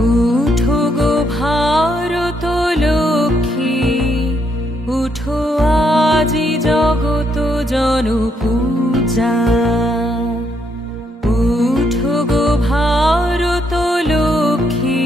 উঠো গো ভারত লক্ষ্মী, উঠো আজি জগত জনপূজা। উঠো গো ভারত লক্ষ্মী,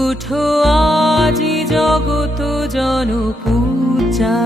উঠো আজি জগত জনপূজা।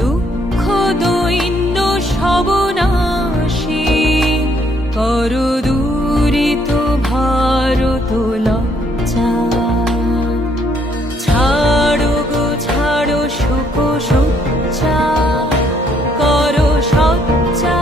দুঃখ দৈন্য সব নাশী করো দূরিত ভারত লজ্জা। ছাড়ো গো ছাড়ো শোক সজ্জা, করো সজ্জা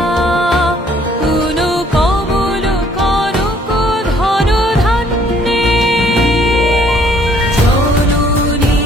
পুন কমল কনক ধন ধান্যে। জননী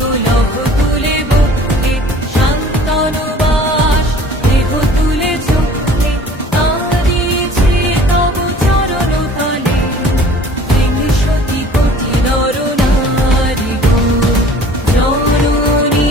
গো লভ তুলে বুকে, শান্তনু বাস দেহ তুলে চোখে, কাঁদিছে তব চরণ তলে বিংশতি কোটি নর নারী গো। জননী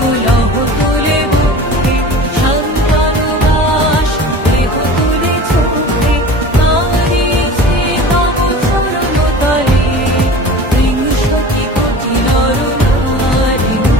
গো লভ তুলে বুকে, শান্তনু বাস দেহ তুলে চোখে, কাঁদিছে তব চরণ তলে বিংশতি কোটি নর নারী গো।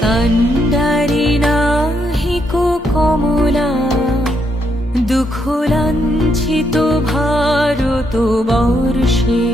কান্ডারি নাহিকো কমলা, দুঃখ লাঞ্ছিত ভারত বর্ষে।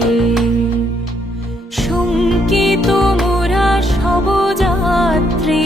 শঙ্কিত মোরা সব যাত্রী,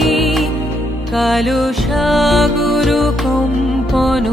কালো সাগর কম্পন